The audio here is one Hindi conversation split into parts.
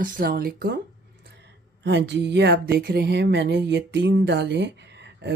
अस्सलाम वालेकुम। हाँ जी, ये आप देख रहे हैं मैंने ये 3 दालें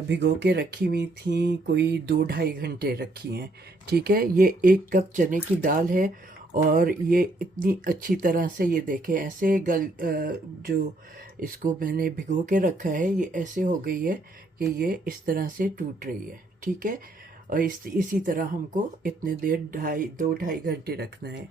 भिगो के रखी हुई थी, कोई 2-2.5 घंटे रखी हैं। ठीक है, ये 1 कप चने की दाल है और ये इतनी अच्छी तरह से ये देखें ऐसे जो इसको मैंने भिगो के रखा है ये ऐसे हो गई है कि ये इस तरह से टूट रही है। ठीक है, और इसी तरह हमको इतने देर 2-2.5 घंटे रखना है।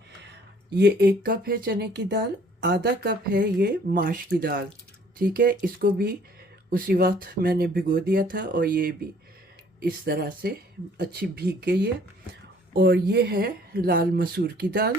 ये 1 कप है चने की दाल, आधा कप है ये माश की दाल। ठीक है, इसको भी उसी वक्त मैंने भिगो दिया था और ये भी इस तरह से अच्छी भीग गई है। और ये है लाल मसूर की दाल,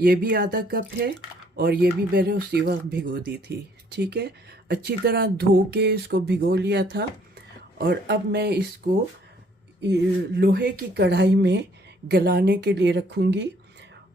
ये भी आधा कप है और ये भी मैंने उसी वक्त भिगो दी थी। ठीक है, अच्छी तरह धो के इसको भिगो लिया था। और अब मैं इसको लोहे की कढ़ाई में गलाने के लिए रखूँगी।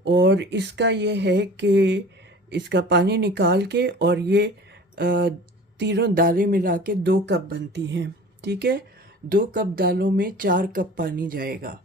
और इसका ये है कि इसका पानी निकाल के और ये तीनों दालें मिला के 2 कप बनती हैं। ठीक है, 2 कप दालों में 4 कप पानी जाएगा।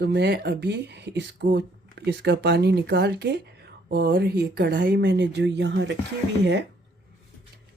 तो मैं अभी इसका पानी निकाल के और ये कढ़ाई मैंने जो यहाँ रखी हुई है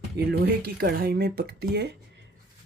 ये लोहे की कढ़ाई में पकती है।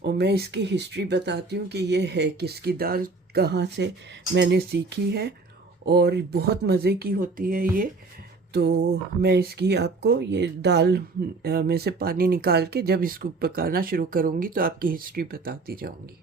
और मैं इसकी हिस्ट्री बताती हूँ कि ये है किसकी दाल, कहाँ से मैंने सीखी है और बहुत मज़े की होती है ये। तो मैं इसकी आपको ये दाल में से पानी निकाल के जब इसको पकाना शुरू करूँगी तो आपकी हिस्ट्री बताती जाऊँगी।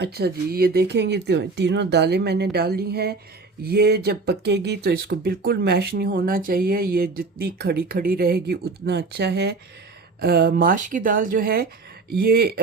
अच्छा जी, ये देखेंगे तीनों दालें मैंने डाल ली हैं। ये जब पकेगी तो इसको बिल्कुल मैश नहीं होना चाहिए, ये जितनी खड़ी खड़ी रहेगी उतना अच्छा है। माश की दाल जो है ये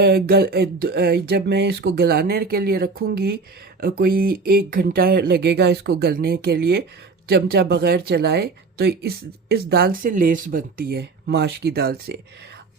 जब मैं इसको गलाने के लिए रखूँगी कोई 1 घंटा लगेगा इसको गलने के लिए, चमचा बगैर चलाए। तो इस दाल से लेस बनती है, माश की दाल से।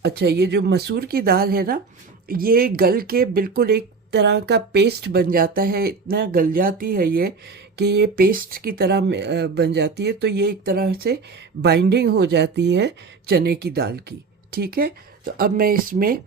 अच्छा, ये जो मसूर की दाल है ना, ये गल के बिल्कुल एक तरह का पेस्ट बन जाता है, इतना गल जाती है ये कि ये पेस्ट की तरह बन जाती है। तो ये एक तरह से बाइंडिंग हो जाती है चने की दाल की। ठीक है, तो अब मैं इसमें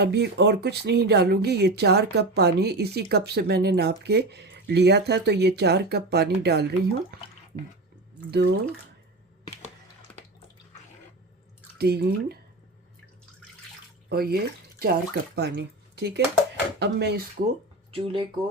अभी और कुछ नहीं डालूंगी। ये 4 कप पानी इसी कप से मैंने नाप के लिया था, तो ये 4 कप पानी डाल रही हूँ। 2, 3 और ये 4 कप पानी। ठीक है, अब मैं इसको चूल्हे को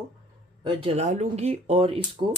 जला लूँगी और इसको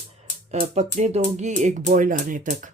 पकने दूँगी एक बॉयल आने तक।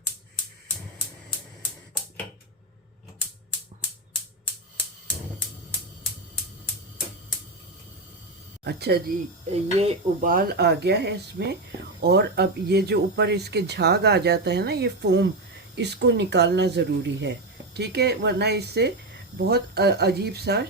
अच्छा जी, ये उबाल आ गया है इसमें। और अब ये जो ऊपर इसके झाग आ जाता है ना, ये फोम, इसको निकालना ज़रूरी है। ठीक है, वरना इससे बहुत अजीब सा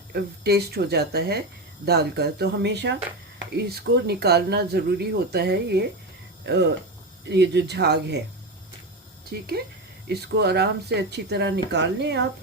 टेस्ट हो जाता है दाल का। तो हमेशा इसको निकालना ज़रूरी होता है, ये जो झाग है। ठीक है, इसको आराम से अच्छी तरह निकाल लें आप।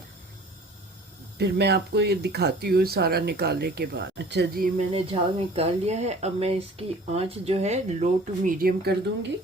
फिर मैं आपको ये दिखाती हूँ सारा निकालने के बाद। अच्छा जी, मैंने झाग निकाल लिया है। अब मैं इसकी आंच जो है लो टू मीडियम कर दूंगी।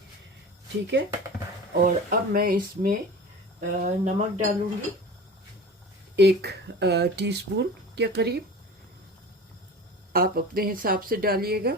ठीक है, और अब मैं इसमें नमक डालूंगी 1 टीस्पून के करीब। आप अपने हिसाब से डालिएगा।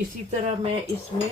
इसी तरह मैं इसमें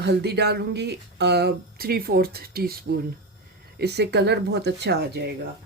हल्दी डालूंगी 3/4 टीस्पून। इससे कलर बहुत अच्छा आ जाएगा।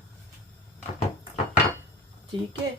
ठीक है,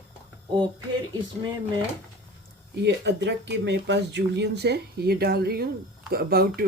और फिर इसमें मैं ये अदरक के मेरे पास जूलियंस है, ये डाल रही हूँ। अबाउट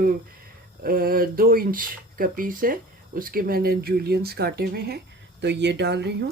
2 इंच का पीस है, उसके मैंने जूलियंस काटे हुए हैं, तो ये डाल रही हूँ।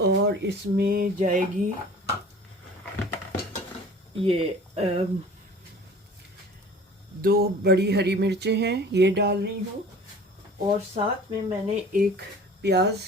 और इसमें जाएगी ये 2 बड़ी हरी मिर्चें हैं, ये डाल रही हूँ। और साथ में मैंने एक प्याज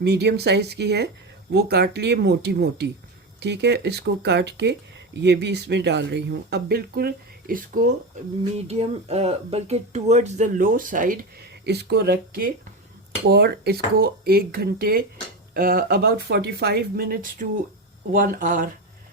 मीडियम साइज़ की है, वो काट लिए मोटी मोटी। ठीक है, इसको काट के ये भी इसमें डाल रही हूँ। अब बिल्कुल इसको मीडियम बल्कि टुवर्ड्स द लो साइड इसको रख के और इसको 1 घंटे अबाउट 45 मिनट्स टू 1 आवर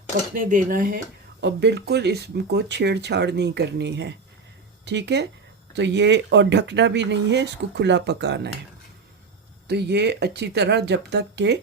पकने देना है। और बिल्कुल इसको छेड़छाड़ नहीं करनी है। ठीक है, तो ये और ढकना भी नहीं है, इसको खुला पकाना है। तो ये अच्छी तरह जब तक के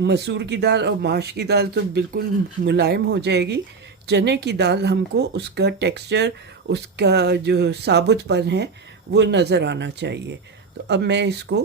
मसूर की दाल और माश की दाल तो बिल्कुल मुलायम हो जाएगी, चने की दाल हमको उसका टेक्सचर, उसका जो साबुतपन है वो नज़र आना चाहिए। तो अब मैं इसको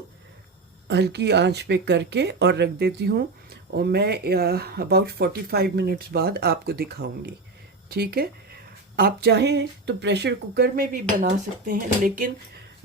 हल्की आंच पे करके और रख देती हूँ, और मैं अबाउट 45 मिनट्स बाद आपको दिखाऊंगी। ठीक है, आप चाहें तो प्रेशर कुकर में भी बना सकते हैं, लेकिन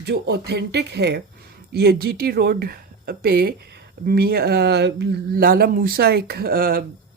जो ऑथेंटिक है ये जीटी रोड पे लाला मूसा एक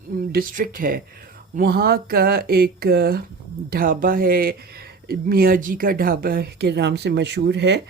डिस्ट्रिक्ट है, वहाँ का एक ढाबा है, मियाँ जी का ढाबा के नाम से मशहूर है।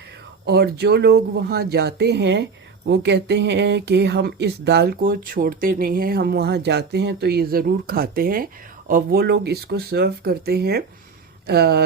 और जो लोग वहाँ जाते हैं वो कहते हैं कि हम इस दाल को छोड़ते नहीं हैं, हम वहाँ जाते हैं तो ये ज़रूर खाते हैं। और वो लोग इसको सर्व करते हैं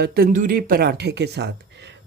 तंदूरी पराठे के साथ।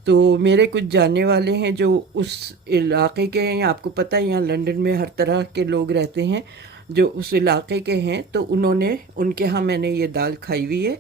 तो मेरे कुछ जानने वाले हैं जो उस इलाके के हैं, आपको पता है यहाँ लंदन में हर तरह के लोग रहते हैं जो उस इलाके के हैं, तो उन्होंने उनके यहाँ मैंने ये दाल खाई हुई है,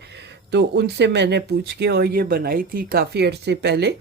तो उनसे मैंने पूछ के और ये बनाई थी काफ़ी अर्से पहले,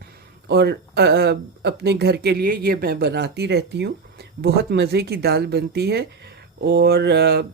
और अपने घर के लिए ये मैं बनाती रहती हूँ। बहुत मज़े की दाल बनती है। और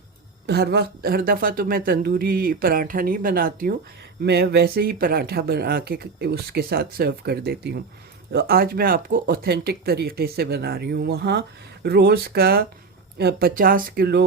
हर दफ़ा तो मैं तंदूरी पराठा नहीं बनाती हूँ, मैं वैसे ही पराठा बना के उसके साथ सर्व कर देती हूँ। तो आज मैं आपको ऑथेंटिक तरीके से बना रही हूँ। वहाँ रोज़ का 50 किलो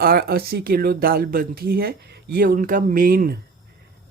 80 किलो दाल बनती है। ये उनका मेन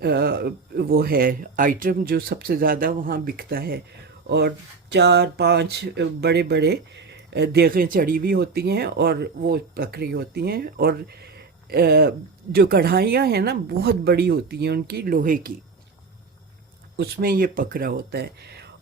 वो है आइटम जो सबसे ज़्यादा वहाँ बिकता है। और 4-5 बड़े बड़े देगें चढ़ी हुई होती हैं और वो पक रही होती हैं। और जो कढ़ाइयाँ हैं ना बहुत बड़ी होती हैं उनकी, लोहे की, उसमें ये पक रहा होता है।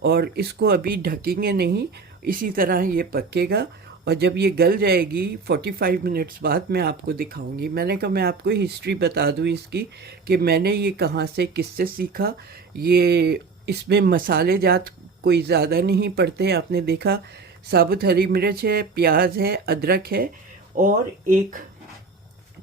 और इसको अभी ढकेंगे नहीं, इसी तरह ये पकेगा। और जब ये गल जाएगी 45 मिनट्स बाद मैं आपको दिखाऊंगी। मैंने कहा मैं आपको हिस्ट्री बता दूं इसकी, कि मैंने ये कहाँ से किससे सीखा। ये इसमें मसाले जात कोई ज़्यादा नहीं पड़ते हैं, आपने देखा। साबुत हरी मिर्च है, प्याज है, अदरक है, और 1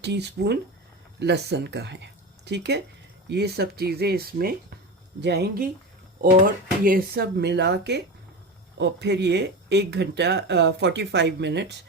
टीस्पून लहसुन का है। ठीक है, ये सब चीज़ें इसमें जाएंगी और ये सब मिला के, और फिर ये 1 घंटा 45 मिनट्स,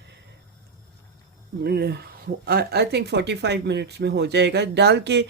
आई थिंक 45 मिनट्स में हो जाएगा। दाल के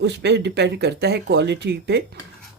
उस पर डिपेंड करता है क्वालिटी पे,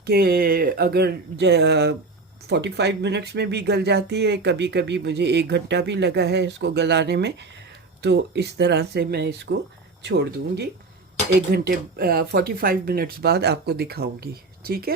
कि अगर 45 मिनट्स में भी गल जाती है, कभी कभी मुझे 1 घंटा भी लगा है इसको गलाने में। तो इस तरह से मैं इसको छोड़ दूँगी। 1 घंटे 45 मिनट्स बाद आपको दिखाऊंगी। ठीक है,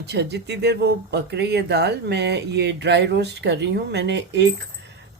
अच्छा, जितनी देर वो पक रही है दाल, मैं ये ड्राई रोस्ट कर रही हूँ। मैंने 1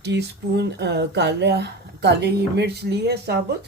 टीस्पून काली मिर्च ली है साबुत,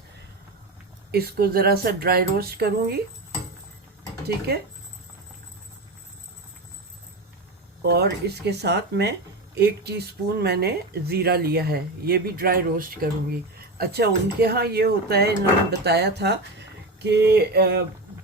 इसको ज़रा सा ड्राई रोस्ट करूँगी। ठीक है, और इसके साथ मैं 1 टीस्पून मैंने ज़ीरा लिया है, ये भी ड्राई रोस्ट करूँगी। अच्छा, उनके यहाँ ये होता है, इन्होंने बताया था कि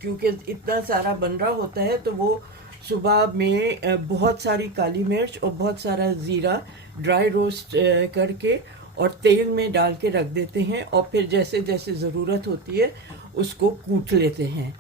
क्योंकि इतना सारा बन रहा होता है तो वो सुबह में बहुत सारी काली मिर्च और बहुत सारा ज़ीरा ड्राई रोस्ट करके और तेल में डाल के रख देते हैं, और फिर जैसे जैसे ज़रूरत होती है उसको कूट लेते हैं।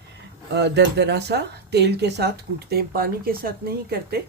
दरदरा सा तेल के साथ कूटते हैं, पानी के साथ नहीं करते,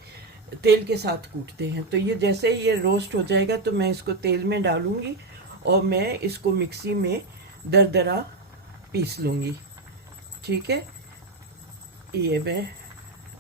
तेल के साथ कूटते हैं। तो ये जैसे ही ये रोस्ट हो जाएगा तो मैं इसको तेल में डालूंगी और मैं इसको मिक्सी में दरदरा पीस लूँगी। ठीक है, ये मैं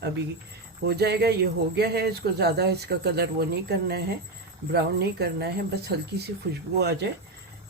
अभी हो जाएगा, ये हो गया है। इसको ज़्यादा इसका कलर वो नहीं करना है, ब्राउन नहीं करना है, बस हल्की सी खुशबू आ जाए,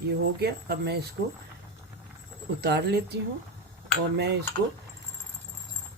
ये हो गया। अब मैं इसको उतार लेती हूँ और मैं इसको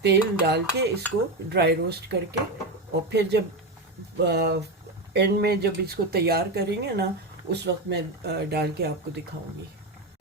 तेल डाल के इसको ड्राई रोस्ट करके, और फिर जब एंड में जब इसको तैयार करेंगे ना, उस वक्त मैं डाल के आपको दिखाऊंगी।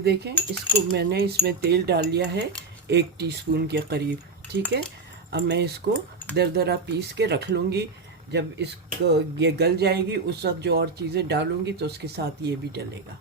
देखें, इसको मैंने इसमें तेल डाल लिया है 1 टीस्पून के करीब। ठीक है, अब मैं इसको दरदरा पीस के रख लूँगी। जब इसको ये गल जाएगी उस वक्त जो और चीज़ें डालूँगी तो उसके साथ ये भी डलेगा।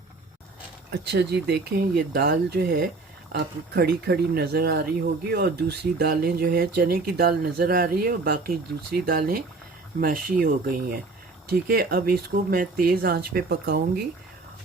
अच्छा जी, देखें, ये दाल जो है आप खड़ी खड़ी नज़र आ रही होगी, और दूसरी दालें जो है, चने की दाल नज़र आ रही है और बाकी दूसरी दालें मैशी हो गई हैं। ठीक है, अब इसको मैं तेज़ आंच पे पकाऊंगी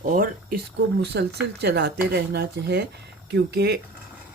और इसको मुसलसल चलाते रहना है, क्योंकि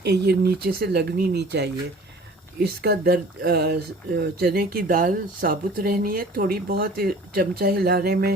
ये नीचे से लगनी नहीं चाहिए। इसका चने की दाल साबुत रहनी है, थोड़ी बहुत चमचा हिलाने में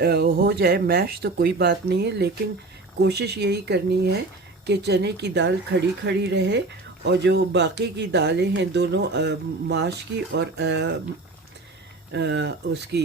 हो जाए मैश तो कोई बात नहीं है, लेकिन कोशिश यही करनी है कि चने की दाल खड़ी खड़ी रहे और जो बाकी की दालें हैं दोनों माश की और उसकी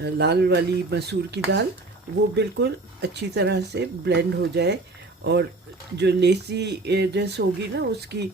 लाल वाली मसूर की दाल वो बिल्कुल अच्छी तरह से ब्लेंड हो जाए और जो लेसी एजेस होगी ना उसकी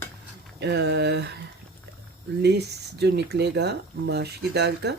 लेस जो निकलेगा माश की दाल का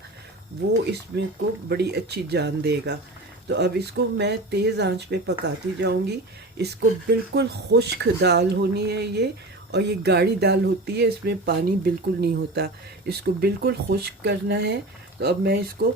वो इसमें को बड़ी अच्छी जान देगा। तो अब इसको मैं तेज़ आंच पे पकाती जाऊंगी। इसको बिल्कुल खुश्क दाल होनी है ये, और ये गाढ़ी दाल होती है, इसमें पानी बिल्कुल नहीं होता। इसको बिल्कुल खुश्क करना है। तो अब मैं इसको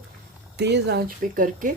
तेज़ आंच पे करके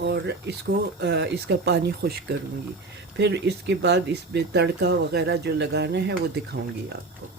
और इसका पानी खुश्क करूँगी। फिर इसके बाद इसमें तड़का वगैरह जो लगाना है वो दिखाऊंगी आपको।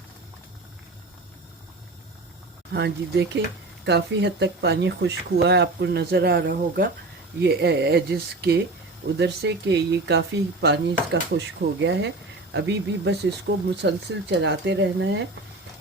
हाँ जी, देखें काफ़ी हद तक पानी खुश्क हुआ है, आपको नज़र आ रहा होगा ये एजेस के उधर से कि ये काफ़ी पानी इसका खुश्क हो गया है। अभी भी बस इसको मुसलसल चलाते रहना है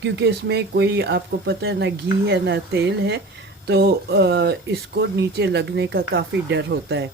क्योंकि इसमें कोई आपको पता है ना घी है ना तेल है, तो इसको नीचे लगने का काफ़ी डर होता है।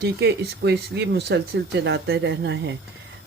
ठीक है, इसको इसलिए मुसलसल चलाते रहना है।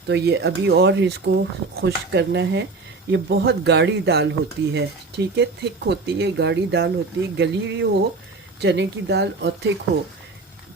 तो ये अभी और इसको खुश्क करना है। ये बहुत गाढ़ी दाल होती है, ठीक है, थिक होती है, गाढ़ी दाल होती है, गली हुई हो चने की दाल और थिक हो,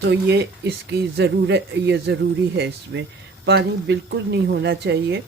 तो ये इसकी ये ज़रूरी है। इसमें पानी बिल्कुल नहीं होना चाहिए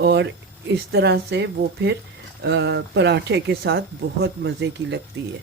और इस तरह से वो फिर पराठे के साथ बहुत मज़े की लगती है।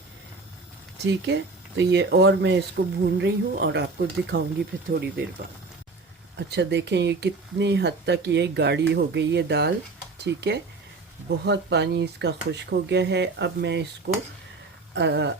ठीक है, तो ये और मैं इसको भून रही हूँ और आपको दिखाऊंगी फिर थोड़ी देर बाद। अच्छा देखें ये कितनी हद तक ये गाढ़ी हो गई है दाल। ठीक है, बहुत पानी इसका खुश्क हो गया है। अब मैं इसको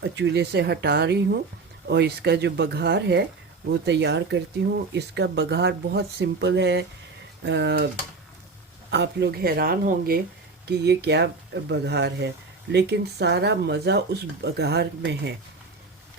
चूल्हे से हटा रही हूँ और इसका जो बघार है वो तैयार करती हूँ। इसका बघार बहुत सिंपल है। आप लोग हैरान होंगे कि ये क्या बघार है, लेकिन सारा मज़ा उस बघार में है।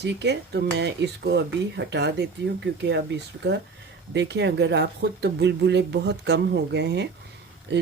ठीक है, तो मैं इसको अभी हटा देती हूँ क्योंकि अब इसका देखें, अगर आप ख़ुद तो बुलबुले बहुत कम हो गए हैं,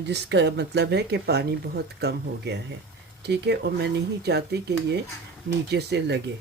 जिसका मतलब है कि पानी बहुत कम हो गया है। ठीक है, और मैं नहीं चाहती कि ये नीचे से लगे।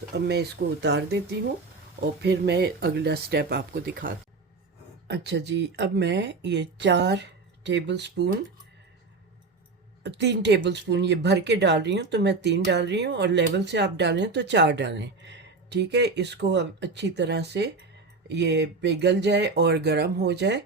तो अब मैं इसको उतार देती हूँ और फिर मैं अगला स्टेप आपको दिखाती हूँ। अच्छा जी, अब मैं ये 3 टेबल स्पून ये भर के डाल रही हूँ, तो मैं 3 डाल रही हूँ और लेवल से आप डालें तो 4 डालें। ठीक है, इसको अब अच्छी तरह से ये पिघल जाए और गर्म हो जाए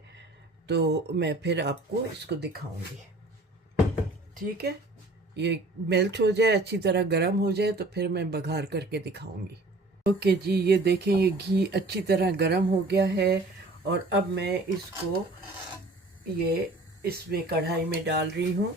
तो मैं फिर आपको इसको दिखाऊंगी। ठीक है, ये मेल्ट हो जाए, अच्छी तरह गर्म हो जाए तो फिर मैं बघार करके दिखाऊंगी। ओके जी, ये देखें ये घी अच्छी तरह गर्म हो गया है और अब मैं इसको ये इसमें कढ़ाई में डाल रही हूँ,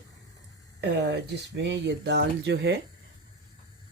जिसमें ये दाल जो है।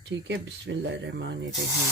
ठीक है, बिस्मिल्लाहिर्रहमानिर्रहीम।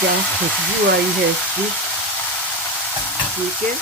क्या खुशबू आई है इसकी। ठीक है,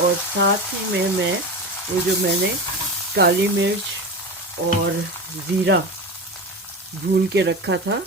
और साथ ही में मैं वो जो मैंने काली मिर्च और ज़ीरा भून के रखा था,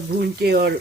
भून के और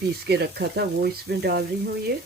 पीस के रखा था, वो इसमें डाल रही हूँ। ये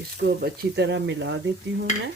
इसको अब अच्छी तरह मिला देती हूँ मैं।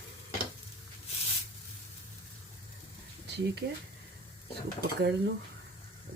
ठीक है, इसको पकड़ लो,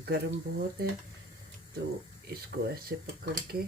गरम बहुत है तो इसको ऐसे पकड़ के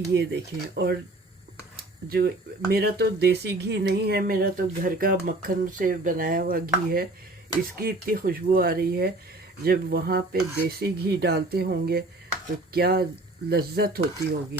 ये देखें। और जो मेरा तो देसी घी नहीं है, मेरा तो घर का मक्खन से बनाया हुआ घी है, इसकी इतनी खुशबू आ रही है। जब वहाँ पे देसी घी डालते होंगे तो क्या लज्जत होती होगी।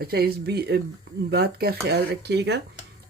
अच्छा, इस बात का ख्याल रखिएगा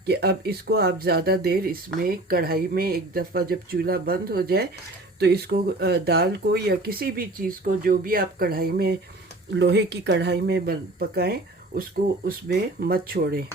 कि अब इसको आप ज़्यादा देर इसमें कढ़ाई में, एक दफ़ा जब चूल्हा बंद हो जाए तो इसको दाल को या किसी भी चीज़ को जो भी आप कढ़ाई में, लोहे की कढ़ाई में पकाएं, उसको उसमें मत छोड़ें।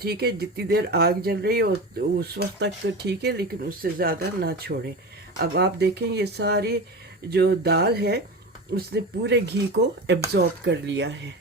ठीक है, जितनी देर आग जल रही हो उस वक्त तक तो ठीक है, लेकिन उससे ज़्यादा ना छोड़ें। अब आप देखें ये सारी जो दाल है उसने पूरे घी को एब्जॉर्ब कर लिया है।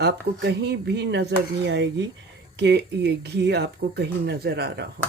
आपको कहीं भी नज़र नहीं आएगी कि ये घी आपको कहीं नज़र आ रहा हो।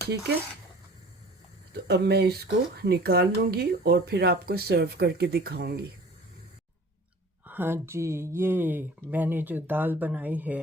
ठीक है, तो अब मैं इसको निकाल लूँगी और फिर आपको सर्व करके दिखाऊंगी। हाँ जी, ये मैंने जो दाल बनाई है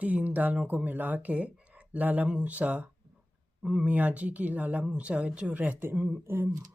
3 दालों को मिला के, लाला मूसा मियाँ जी की लाला मूसा जो रहते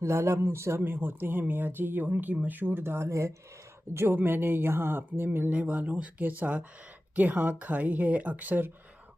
लाला मूसा में होते हैं मियाँ जी, ये उनकी मशहूर दाल है जो मैंने यहाँ अपने मिलने वालों के साथ के यहाँ खाई है। अक्सर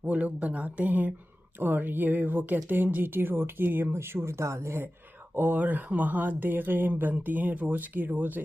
वो लोग बनाते हैं और ये वो कहते हैं जीटी रोड की ये मशहूर दाल है। और वहाँ देगें बनती हैं रोज़ की रोज़,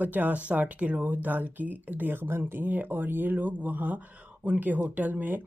50-60 किलो दाल की देग बनती हैं। और ये लोग वहाँ उनके होटल में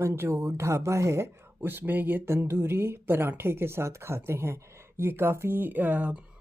जो ढाबा है उसमें ये तंदूरी पराठे के साथ खाते हैं। ये काफ़ी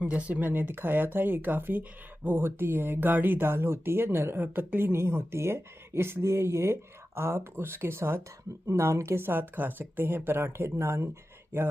जैसे मैंने दिखाया था, ये काफ़ी वो होती है, गाढ़ी दाल होती है, पतली नहीं होती है। इसलिए ये आप उसके साथ नान के साथ खा सकते हैं, पराठे नान या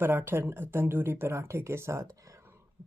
पराठा तंदूरी पराठे के साथ।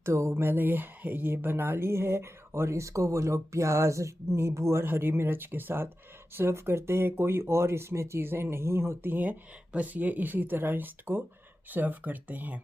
तो मैंने ये बना ली है और इसको वो लोग प्याज नींबू और हरी मिर्च के साथ सर्व करते हैं। कोई और इसमें चीज़ें नहीं होती हैं, बस ये इसी तरह इसको सर्व करते हैं।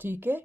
ठीक है,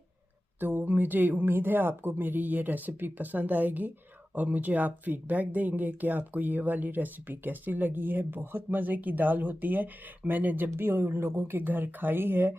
तो मुझे उम्मीद है आपको मेरी ये रेसिपी पसंद आएगी और मुझे आप फीडबैक देंगे कि आपको ये वाली रेसिपी कैसी लगी है। बहुत मज़े की दाल होती है। मैंने जब भी उन लोगों के घर खाई है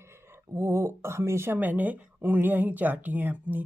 वो हमेशा मैंने उंगलियां ही चाटी हैं अपनी।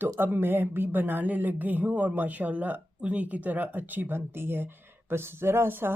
तो अब मैं भी बनाने लग गई हूँ और माशाल्लाह उन्हीं की तरह अच्छी बनती है। बस ज़रा सा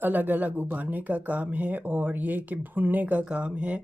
अलग अलग उबालने का काम है और ये कि भुनने का काम है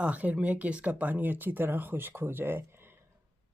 आखिर में कि इसका पानी अच्छी तरह खुश्क हो जाए।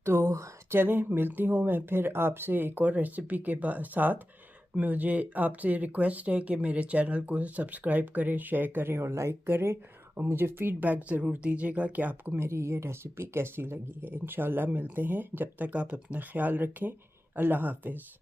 तो चलें, मिलती हूँ मैं फिर आपसे एक और रेसिपी के साथ। मुझे आपसे रिक्वेस्ट है कि मेरे चैनल को सब्सक्राइब करें, शेयर करें और लाइक करें और मुझे फ़ीडबैक ज़रूर दीजिएगा कि आपको मेरी ये रेसिपी कैसी लगी है। इंशाल्लाह मिलते हैं, जब तक आप अपना ख्याल रखें। अल्लाह हाफ़िज़।